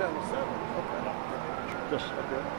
Channel 7. Okay. Just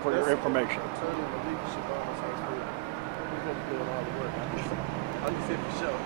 for your information. Attorney Malik Shabazz has been, he's going to be doing all the work. I just said for sure.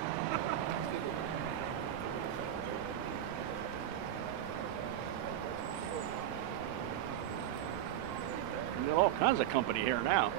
There's all kinds of company here now.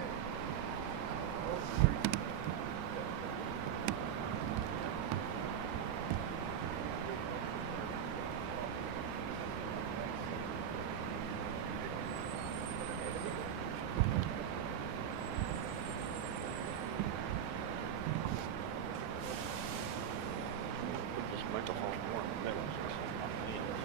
Put this microphone more in the middle so it's not needed.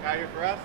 Got here for us?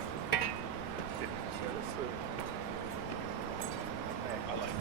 I like it.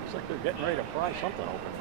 Looks like they're getting ready to pry something open.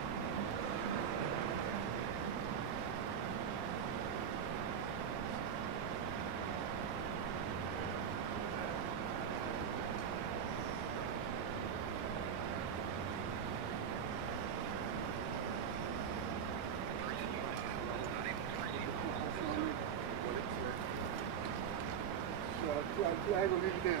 I ain't gonna leave you down.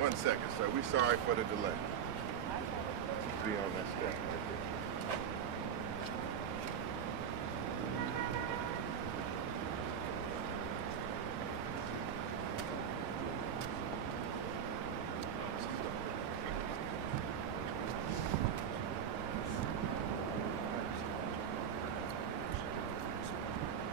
1 second, sir. We're sorry for the delay. Be on that step right there.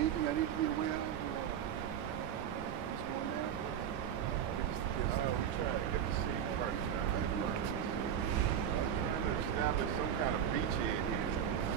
Anything I need to be aware of? What's going on? We're trying to get the scene first now. I'm trying to establish some kind of beachhead here in this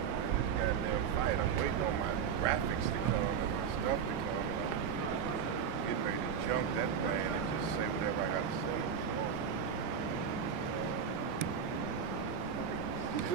goddamn fight. I'm waiting on my graphics to come and my stuff to come. I'm getting ready to jump that plane and just say whatever I got to say.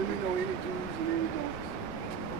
Let me know any do's and any don'ts.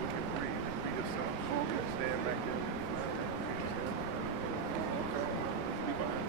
We can breathe. Be yourself. Okay. Stand back there. Be behind you.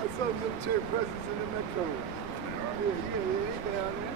I saw military presence in the metro. Yeah, they down there.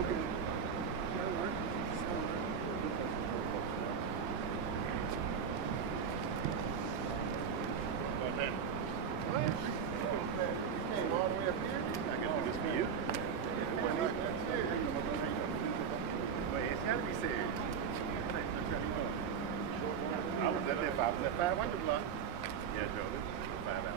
Okay.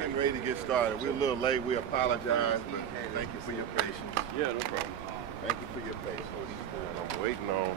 Getting ready to get started. We're a little late. We apologize, but thank you for your patience. Yeah, no problem. Thank you for your patience. I'm waiting on.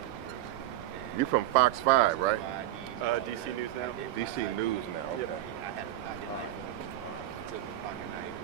You're from Fox 5, right? DC News Now. DC News Now. Okay. Yep. I had a pocket knife. Took the pocket knife.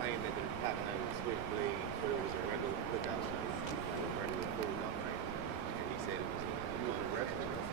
Claimed that the pocket knife was switchblade, but it was a regular cookout knife, like a regular pull-out knife. And he said it was a restaurant.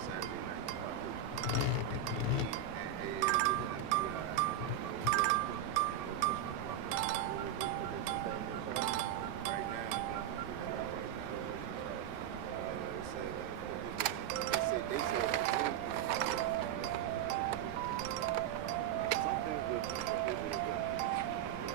Saturday night.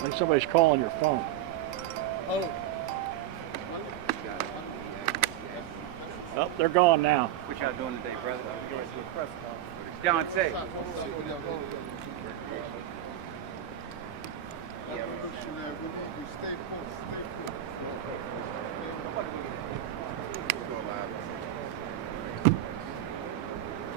I think somebody's calling your phone. Oh. Oh, they're gone now. What y'all doing today, brother? Going to a press conference. Dante.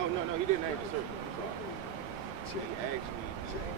No, he didn't ask the search. I'm sorry. He asked me,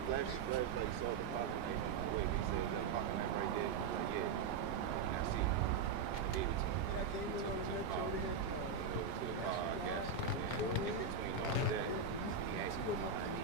flashlight saw the pocket knife on my way. He said, that pocket knife right there? I was like, yeah. And I see it. I gave it to him. He took it to the car. Over to the car, I guess. And in between all of that, he asked me for my ID.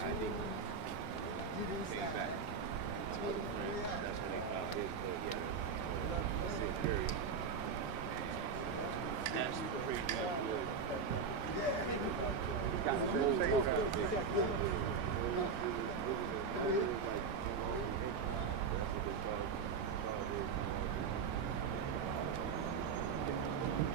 I gave my ID. Came back. My other friend, that's when they found his, but yeah. That's it, period. That's pretty much good.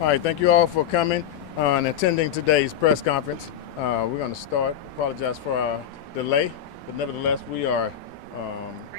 All right, thank you all for coming and attending today's press conference. We're going to start. Apologize for our delay, but nevertheless, we are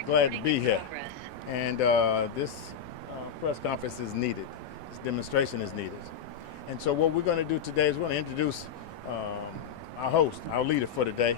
glad to be here. And this press conference is needed. This demonstration is needed. And so what we're going to do today is we're going to introduce our host, our leader for today.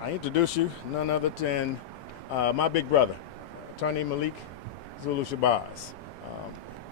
I introduce you, none other than my big brother, Attorney Malik Shabazz.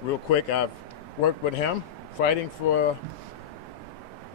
Real quick, I've worked with him fighting for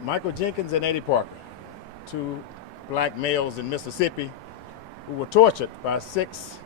Michael Jenkins and Eddie Parker, two black males in Mississippi who were tortured by 6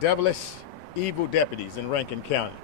devilish, evil deputies in Rankin County.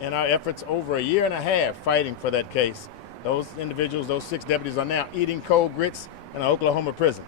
In our efforts over a year and a half fighting for that case, those individuals, those 6 deputies, are now eating cold grits in an Oklahoma prison.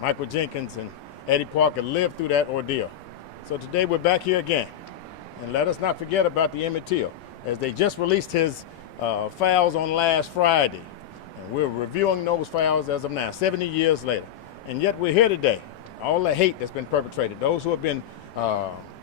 Michael Jenkins and Eddie Parker lived through that ordeal. So today we're back here again. And let us not forget about the Emmett Till, as they just released his files on last Friday. And we're reviewing those files as of now, 70 years later. And yet we're here today. All the hate that's been perpetrated, those who have been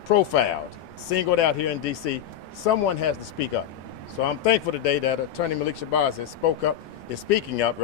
profiled, singled out here in D.C., someone has to speak up. So I'm thankful today that Attorney Malik Shabazz is speaking up,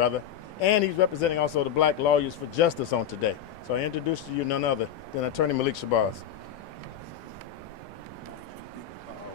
and he's representing also the Black Lawyers for Justice on today. So I introduce to you none other than Attorney Malik Shabazz.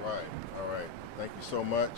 All right. Thank you so much,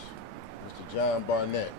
Mr. John Barnett,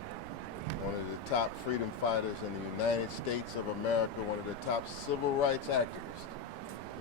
one of the top freedom fighters in the United States of America, one of the top civil rights activists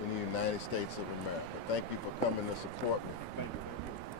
in the United States of America. Thank you for coming to support me. Thank you.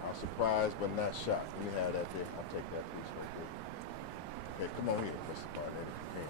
I'm surprised but not shocked. Let me have that there. I'll take that piece right there. Okay, come on here, Mr. Barnett, if you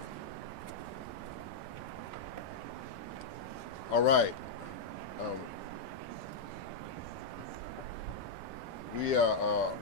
can. All right.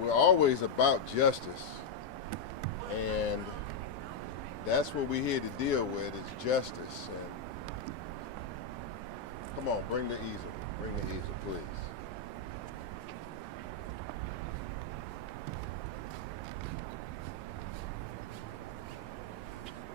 We're always about justice, and that's what we're here to deal with, is justice. And come on, bring the easel. Bring the easel, please.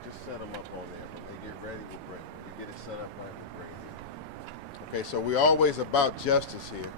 Just set them up on there. When they get ready, we'll bring them. You get it set up right, we'll bring it. Okay, so we're always about justice here.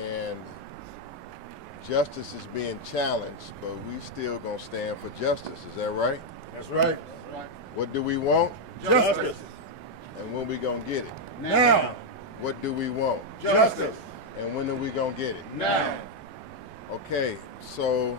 And justice is being challenged, but we still gonna stand for justice. Is that right? That's right. What do we want? Justice. And when we gonna get it? Now. What do we want? Justice. And when are we gonna get it? Now. Okay, so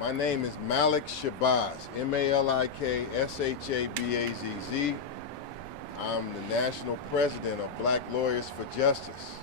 my name is Malik Shabazz, M-A-L-I-K S-H-A-B-A-Z-Z. I'm the national president of Black Lawyers for Justice.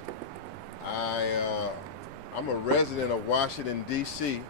I'm a resident of Washington, D.C.,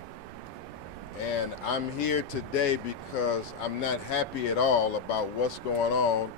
and I'm here today because I'm not happy at all about what's going on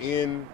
in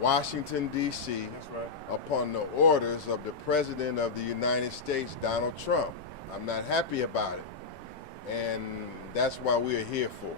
Washington, D.C. That's right. upon the orders of the President of the United States, Donald Trump. I'm not happy about it, and that's why we are here for.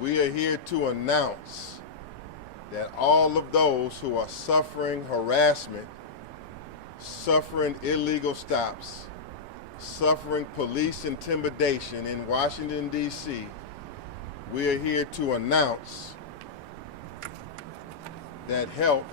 We are here to announce that all of those who are suffering harassment, suffering illegal stops, suffering police intimidation in Washington, D.C., we are here to announce that help,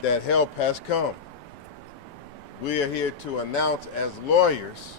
that help has come. We are here to announce as lawyers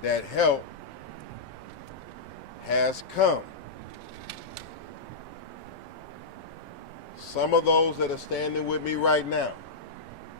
that help has come. Some of those that are standing with me right now,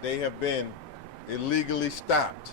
they have been illegally stopped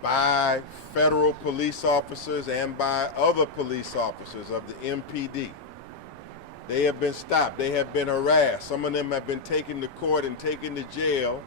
by federal police officers and by other police officers of the MPD. They have been stopped. They have been harassed. Some of them have been taken to court and taken to jail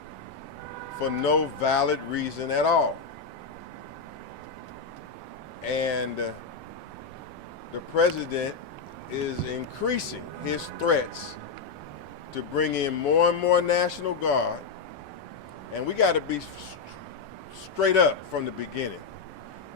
for no valid reason at all. And the president is increasing his threats to bring in more and more National Guard. And we got to be straight up from the beginning.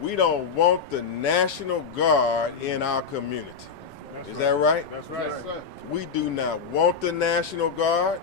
We don't want the National Guard in our community. Is that right? That's right. Yes, sir. We do not want the National Guard.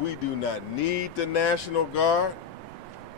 We do not need the National Guard.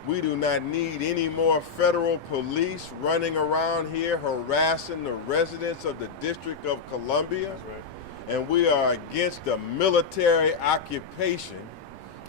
We do not need any more federal police running around here harassing the residents of the District of Columbia. That's right. And we are against the military occupation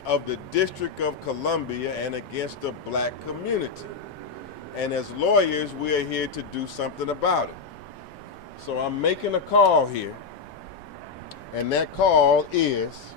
of the District of Columbia and against the black community. And as lawyers, we are here to do something about it. So I'm making a call here, and that call is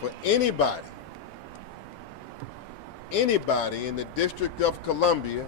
for anybody in the District of Columbia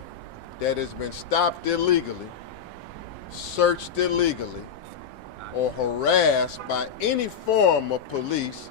that has been stopped illegally, searched illegally, or harassed by any form of police,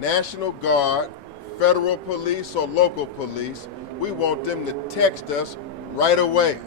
National Guard, federal police, or local police. We want them to text us right away.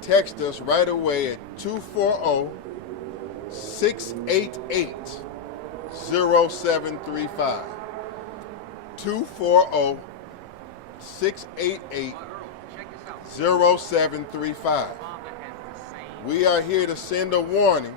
Text us right away at 240-688-0735. 240-688-0735. We are here to send a warning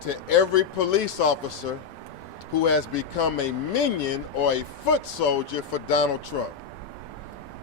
to every police officer who has become a minion or a foot soldier for Donald Trump.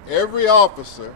Every officer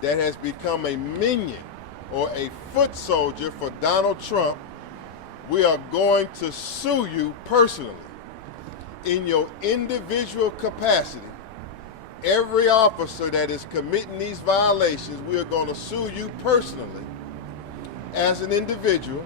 that has become a minion or a foot soldier for Donald Trump, we are going to sue you personally. In your individual capacity, every officer that is committing these violations, we are going to sue you personally as an individual,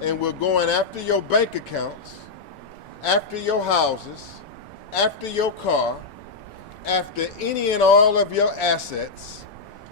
and we're going after your bank accounts, after your houses, after your car, after any and all of your assets,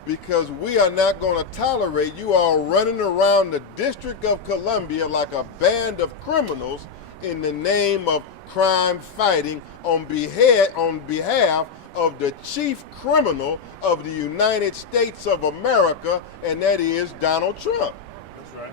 because we are not going to tolerate you all running around the District of Columbia like a band of criminals in the name of crime fighting on behalf of the chief criminal of the United States of America, and that is Donald Trump. That's right.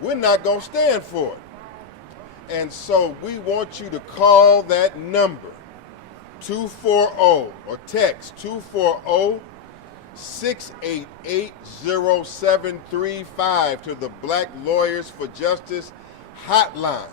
We're not going to stand for it. And so we want you to call that number, 240, or text 240-688-0735 to the Black Lawyers for Justice hotline.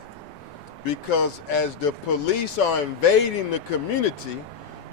Because as the police are invading the community,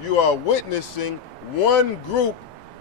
you are witnessing one group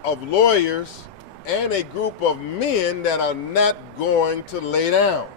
of lawyers and a group of men that are not going to lay down.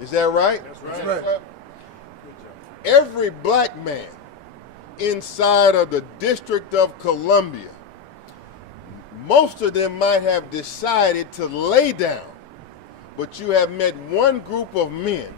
Is that right? That's right. That's right. Every black man inside of the District of Columbia, most of them might have decided to lay down, but you have met one group of men,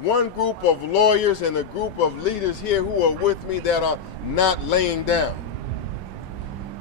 one group of lawyers, and a group of leaders here who are with me that are not laying down.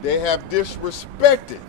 They have disrespected.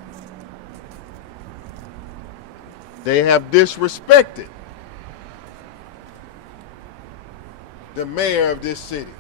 The mayor of this city,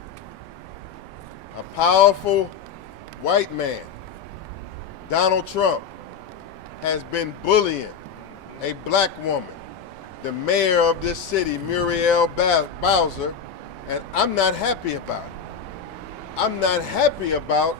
a powerful white man, Donald Trump, has been bullying a black woman, the mayor of this city, Muriel Bowser, and I'm not happy about it. I'm not happy about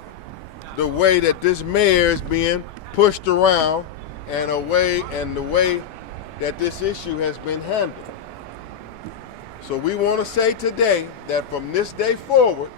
the way that this mayor is being pushed around and the way that this issue has been handled. So we want to say today that from this day forward,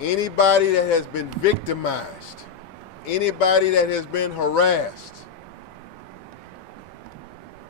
anybody that has been victimized, anybody that has been harassed,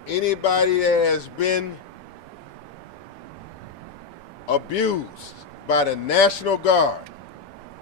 anybody that has been abused by the National Guard,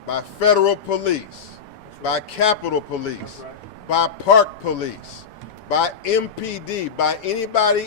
by federal police, by Capitol Police, by Park Police, by MPD, by anybody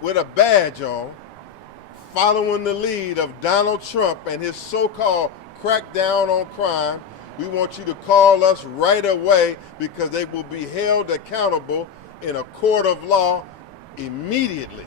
with a badge on, following the lead of Donald Trump and his so-called crackdown on crime, we want you to call us right away, because they will be held accountable in a court of law immediately.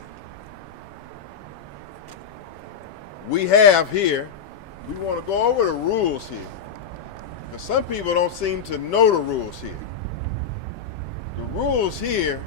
We have here, we want to go over the rules here, because some people don't seem to know the rules here. The rules here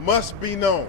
must be known.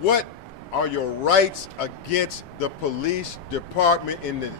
What are your rights against the police department in the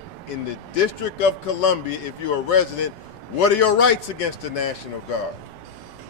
District of Columbia if you're a resident? What are your rights against the National Guard?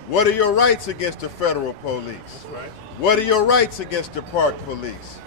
What are your rights against the federal police? That's right. What are your rights against the Park Police?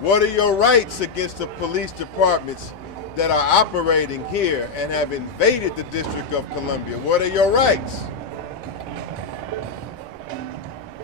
What are your rights against the police departments that are operating here and have invaded the District of Columbia? What are your rights?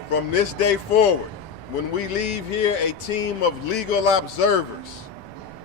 From this day forward, when we leave here, a team of legal observers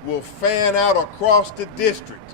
will fan out across the district,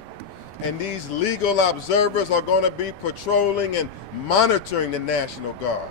and these legal observers are going to be patrolling and monitoring the National Guard,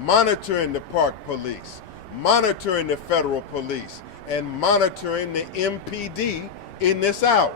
monitoring the Park Police, monitoring the federal police, and monitoring the MPD in this hour.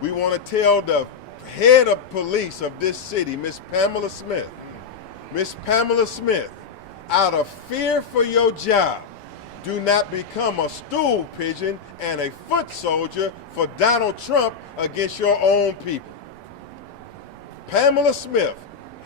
We want to tell the head of police of this city, Miss Pamela Smith, out of fear for your job, Do not become a stool pigeon and a foot soldier for Donald Trump against your own people. Pamela Smith,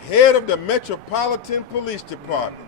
head of the Metropolitan Police Department,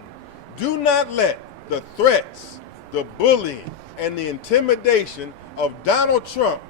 do not let the threats, the bullying, and the intimidation of Donald Trump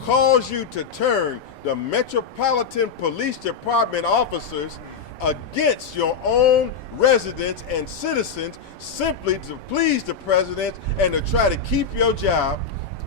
cause you to turn the Metropolitan Police Department officers against your own residents and citizens simply to please the president and to try to keep your job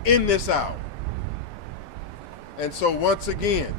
in this hour. And so once again,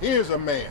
here's a man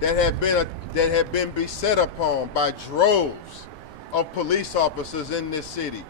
that had been beset upon by droves of police officers in this city,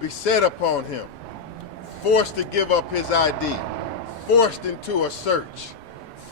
beset upon him, forced to give up his ID, forced into a search,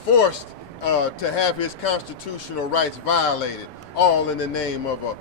forced to have his constitutional rights violated, all in the name of a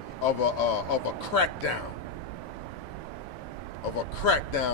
crackdown,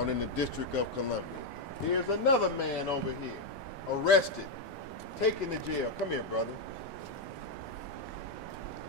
in the District of Columbia. Here's another man over here, arrested, taken to jail. Come here, brother.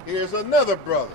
Here's another brother,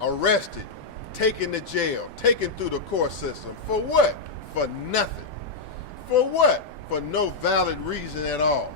arrested, taken to jail, taken through the court system. For what? For nothing. For what? For no valid reason at all.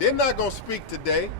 They're not going to speak today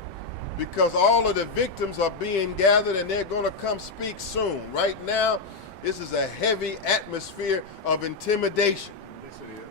because all of the victims are being gathered and they're going to come speak soon. Right now, this is a heavy atmosphere of intimidation.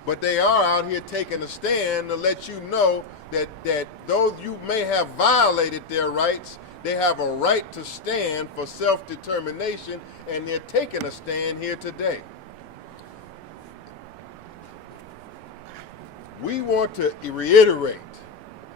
But they are out here taking a stand to let you know that though you may have violated their rights, they have a right to stand for self-determination, and they're taking a stand here today. We want to reiterate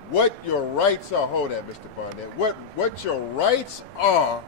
what your rights are. Hold that, Mr. Barnett. What your rights are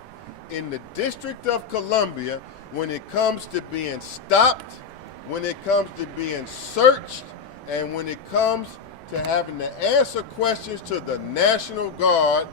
in the District of Columbia when it comes to being stopped, when it comes to being searched, and when it comes to having to answer questions to the National Guard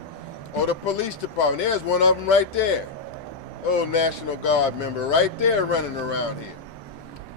or the police department. There's one of them right there. Old National Guard member right there running around here.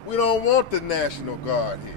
We don't want the National Guard here.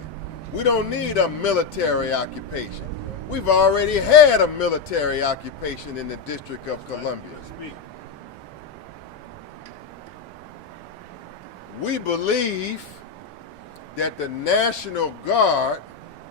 We don't need a military occupation. We've already had a military occupation in the District of Columbia. We believe that the National Guard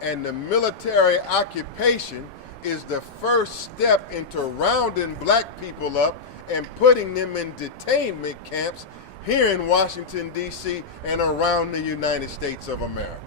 and the military occupation is the first step into rounding black people up and putting them in detainment camps here in Washington, D.C. and around the United States of America.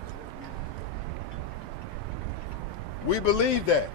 We believe that.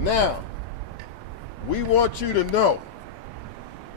Now, we want you to know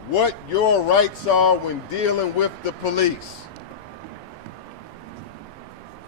what your rights are when dealing with the police.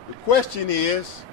The question is,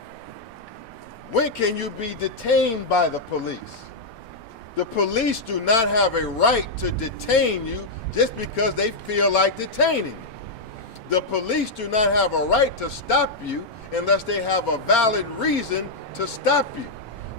when can you be detained by the police? The police do not have a right to detain you just because they feel like detaining you. The police do not have a right to stop you unless they have a valid reason to stop you.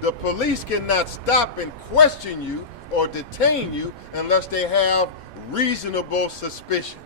The police cannot stop and question you or detain you unless they have reasonable suspicion.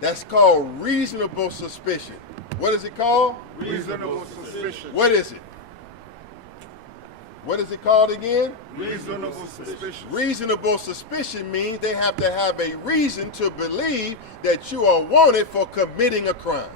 That's called reasonable suspicion. What is it called? Reasonable suspicion. What is it? What is it called again? Reasonable suspicion. Reasonable suspicion means they have to have a reason to believe that you are wanted for committing a crime.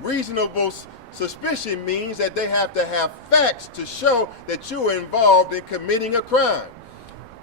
Reasonable suspicion means that they have to have facts to show that you are involved in committing a crime.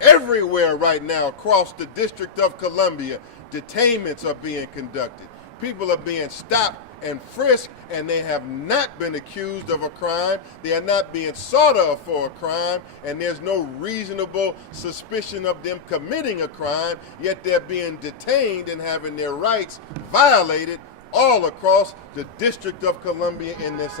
Everywhere right now across the District of Columbia, detainments are being conducted. People are being stopped and frisked, and they have not been accused of a crime. They are not being sought of for a crime, and there's no reasonable suspicion of them committing a crime, yet they're being detained and having their rights violated all across the District of Columbia in this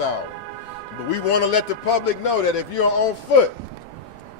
hour. But we want to let the public know that if you're on foot,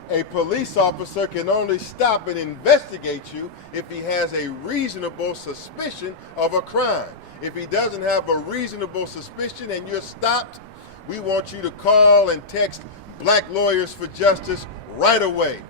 a police officer can only stop and investigate you if he has a reasonable suspicion of a crime. If he doesn't have a reasonable suspicion and you're stopped, we want you to call and text Black Lawyers for Justice right away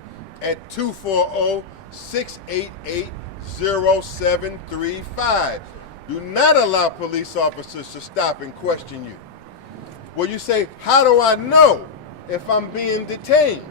at 240-688-0735. Do not allow police officers to stop and question you. Well, you say, how do I know if I'm being detained?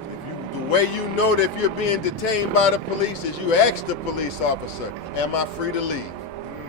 If you way you know that if you're being detained by the police is you ask the police officer, am I free to leave?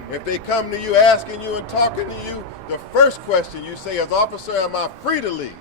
If they come to you asking you and talking to you, the first question you say is, officer, am I free to leave?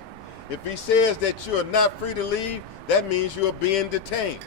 If he says that you are not free to leave, that means you are being detained.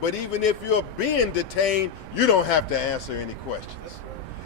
But even if you're being detained, you don't have to answer any questions.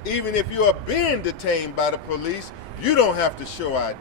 Even if you are being detained by the police, you don't have to show ID.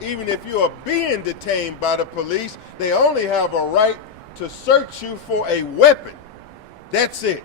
Even if you are being detained by the police, they only have a right to search you for a weapon. That's it.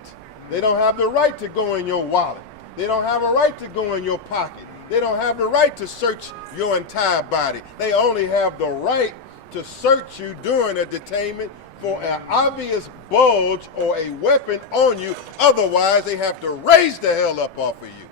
They don't have the right to go in your wallet. They don't have a right to go in your pocket. They don't have the right to search your entire body. They only have the right to search you during a detainment for an obvious bulge or a weapon on you. Otherwise, they have to raise the hell up off of you.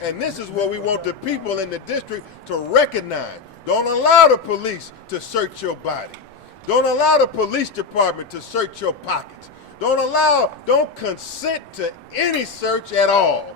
And this is what we want the people in the district to recognize. Don't allow the police to search your body. Don't allow the police department to search your pockets. Don't consent to any search at all.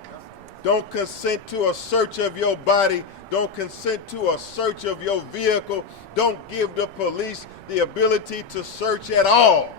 Don't consent to a search of your body. Don't consent to a search of your vehicle. Don't give the police the ability to search at all.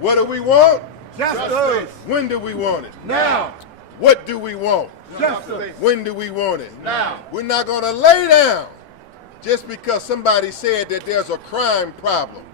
What do we want? Justice. When do we want it? Now. What do we want? Justice. When do we want it? Now. We're not going to lay down just because somebody said that there's a crime problem.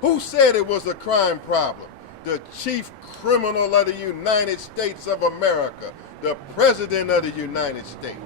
Who said it was a crime problem? The chief criminal of the United States of America, the President of the United States.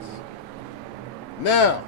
Now,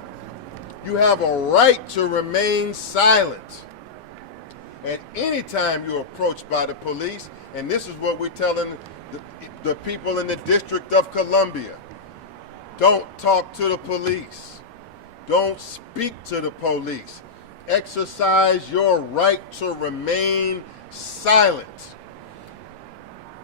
you have a right to remain silent at any time you're approached by the police, and this is what we're telling the people in the District of Columbia. Don't talk to the police. Don't speak to the police. Exercise your right to remain silent.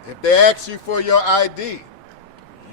If they ask you for your ID,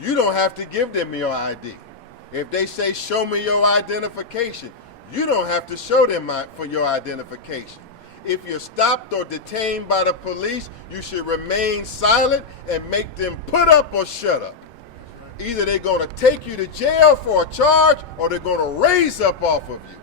you don't have to give them your ID. If they say, show me your identification, you don't have to show them for your identification. If you're stopped or detained by the police, you should remain silent and make them put up or shut up. Either they're going to take you to jail for a charge or they're going to raise up off of you.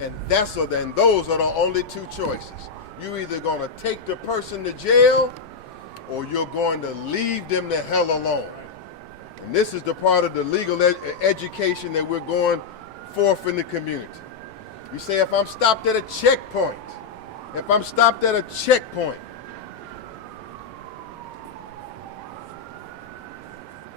And those are the only two choices. You're either going to take the person to jail or you're going to leave them the hell alone. And this is the part of the legal education that we're going forth in the community. You say, if I'm stopped at a checkpoint,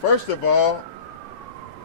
first of all,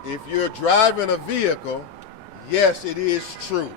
if you're driving a vehicle, yes, it is true.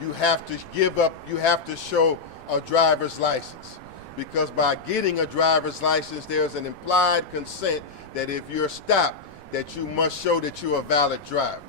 You have to show a driver's license. Because by getting a driver's license, there's an implied consent that if you're stopped, that you must show that you're a valid driver.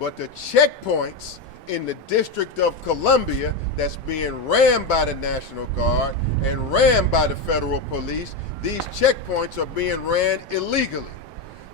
But the checkpoints in the District of Columbia that's being ran by the National Guard and ran by the federal police, these checkpoints are being ran illegally.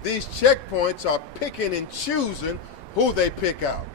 These checkpoints are picking and choosing who they pick out.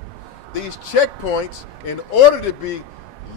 These checkpoints, in order to be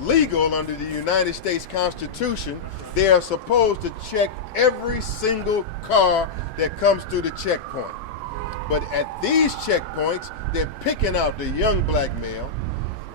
legal under the United States Constitution, they are supposed to check every single car that comes through the checkpoint. But at these checkpoints, they're picking out the young black male,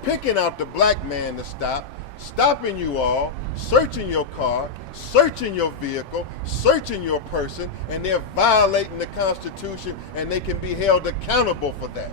picking out the black man to stop, stopping you all, searching your car, searching your vehicle, searching your person, and they're violating the Constitution, and they can be held accountable for that.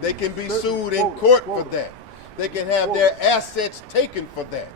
They can be sued in court for that. They can have their assets taken for that.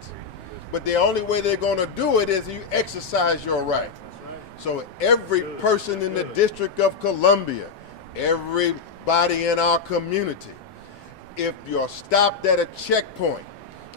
But the only way they're going to do it is you exercise your right. So every person in the District of Columbia, everybody in our community, if you're stopped at a checkpoint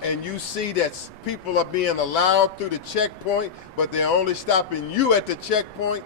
and you see that people are being allowed through the checkpoint, but they're only stopping you at the checkpoint,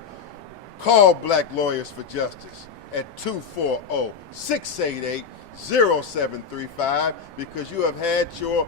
call Black Lawyers for Justice at 240-688-0735 because you have had your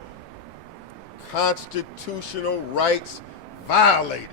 constitutional rights violated.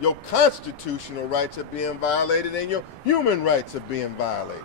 Your constitutional rights are being violated and your human rights are being violated.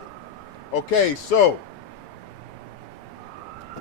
Okay, so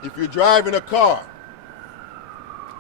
if you're driving a car,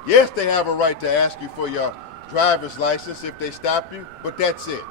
yes, they have a right to ask you for your driver's license if they stop you, but that's it.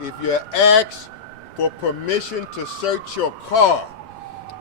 If you're asked for permission to search your car,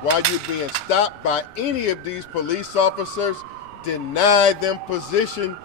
while you're being stopped by any of these police officers, deny them permission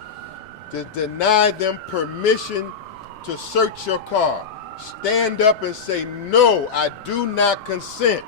to search your car. Stand up and say, no, I do not consent.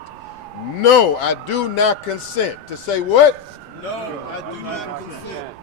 No, I do not consent. To say what? No, I do not consent.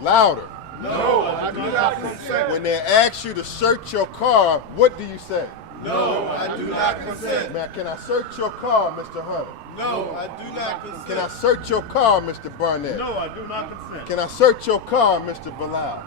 Louder. No, I do not consent. When they ask you to search your car, what do you say? No, I do not consent. Man, can I search your car, Mr. Hunter? No, I do not consent. Can I search your car, Mr. Barnett? No, I do not consent. Can I search your car, Mr. Bilal?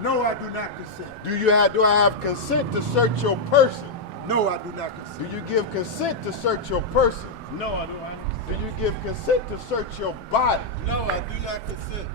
No, I do not consent. Do I have consent to search your person? No, I do not consent. Do you give consent to search your person? No, I do not consent. Do you give consent to search your body? No, I do not consent.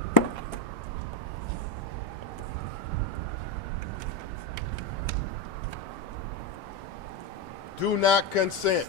Do not consent.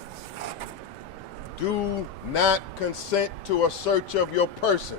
Do not consent to a search of your person.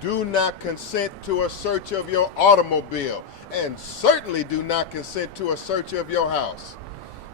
Do not consent to a search of your automobile. And certainly do not consent to a search of your house.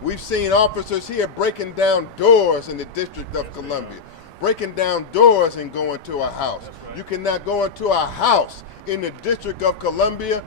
We've seen officers here breaking down doors in the District of Columbia, breaking down doors and going to a house. Right. You cannot go into a house in the District of Columbia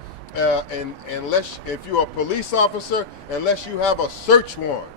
unless, if you're a police officer, unless you have a search warrant.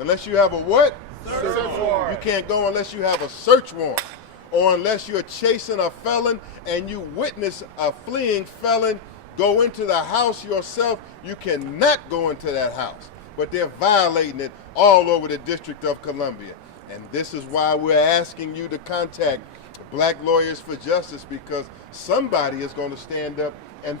Unless you have a what? Search warrant. You can't go unless you have a search warrant. Or unless you're chasing a felon and you witness a fleeing felon go into the house yourself, you cannot go into that house. But they're violating it all over the District of Columbia. And this is why we're asking you to contact Black Lawyers for Justice, because somebody is going to stand up and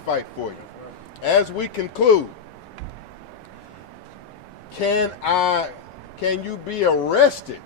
fight for you. As we conclude, can you be arrested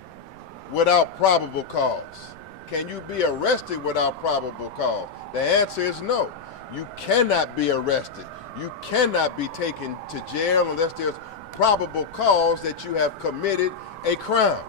without probable cause? Can you be arrested without probable cause? The answer is no. You cannot be arrested. You cannot be taken to jail unless there's probable cause that you have committed a crime.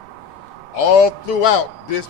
All throughout the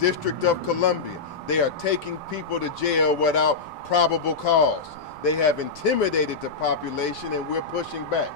District of Columbia, they are taking people to jail without probable cause. They have intimidated the population, and we're pushing back.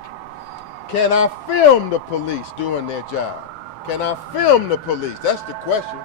Can I film the police doing their job? Can I film the police? That's the question.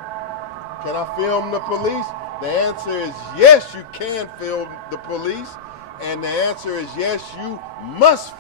Can I film the police? The answer is yes, you can film the police. And the answer is yes, you must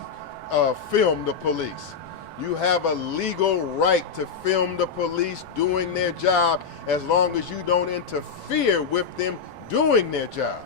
film the police. You have a legal right to film the police doing their job as long as you don't interfere with them doing their job.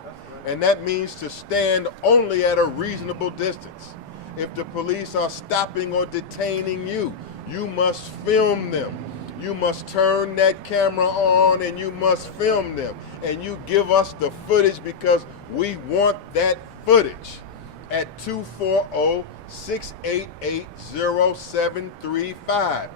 And that means to stand only at a reasonable distance. If the police are stopping or detaining you, you must film them. You must turn that camera on and you must film them. And you give us the footage because we want that footage at 240-688-0735.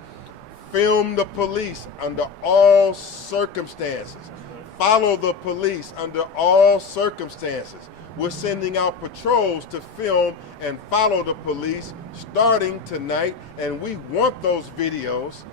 Film the police under all circumstances. Follow the police under all circumstances. We're sending out patrols to film and follow the police starting tonight, and we want those videos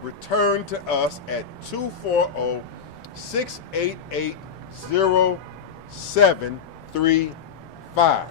returned to us at 240-688-0735.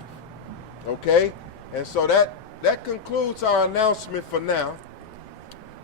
Okay? And so that concludes our announcement for now.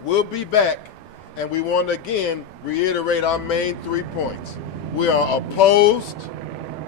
We'll be back, and we want to again reiterate our main 3 points. We are opposed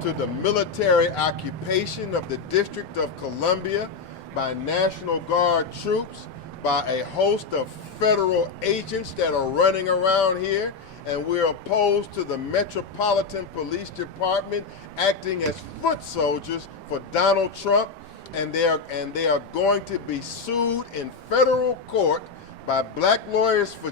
to the military occupation of the District of Columbia by National Guard troops, by a host of federal agents that are running around here, and we're opposed to the Metropolitan Police Department acting as foot soldiers for Donald Trump, and they are going to be sued in federal court by Black Lawyers for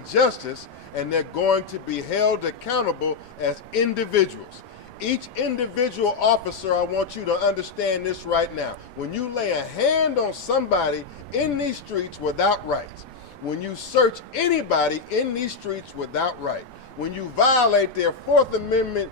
Justice, and they're going to be held accountable as individuals. Each individual officer, I want you to understand this right now. When you lay a hand on somebody in these streets without rights, when you search anybody in these streets without right, when you violate their Fourth Amendment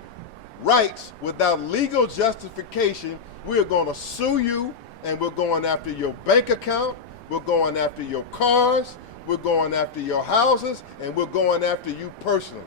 rights without legal justification, we're going to sue you, and we're going after your bank account, we're going after your cars, we're going after your houses, and we're going after you personally.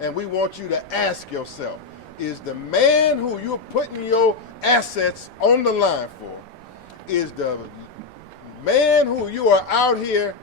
And we want you to ask yourself, is the man who you're putting your assets on the line for, is the man who you are out here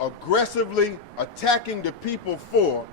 aggressively attacking the people for,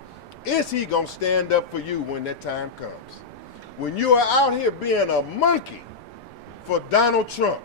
Is he going to stand up for you when that time comes? When you are out here being a monkey for Donald Trump,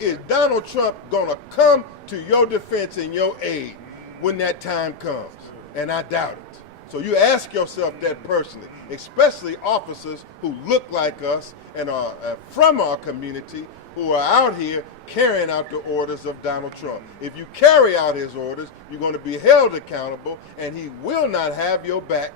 is Donald Trump going to come to your defense and your aid when that time comes? And I doubt it. So you ask yourself that personally, especially officers who look like us and are from our community, who are out here carrying out the orders of Donald Trump. If you carry out his orders, you're going to be held accountable, and he will not have your back,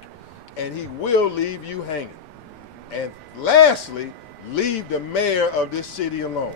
and he will leave you hanging. And lastly, leave the mayor of this city alone.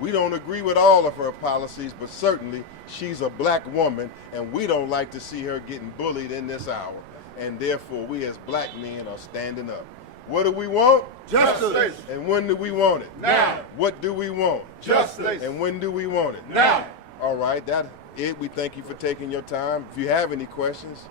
We don't agree with all of her policies, but certainly she's a black woman, and we don't like to see her getting bullied in this hour. And therefore, we as black men are standing up. What do we want? Justice. And when do we want it? Now. What do we want? Justice. And when do we want it? Now. All right, that's it. We thank you for taking your time. If you have any questions,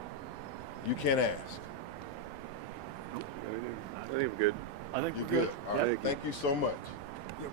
you can ask. I think we're good. I think You we're good? good. All right, Thank you. thank you so much.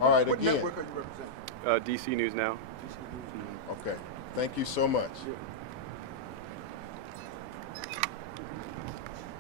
All right, What again. network are you representing? DC News Now. Okay, thank you so much.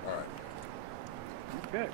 All right. Okay.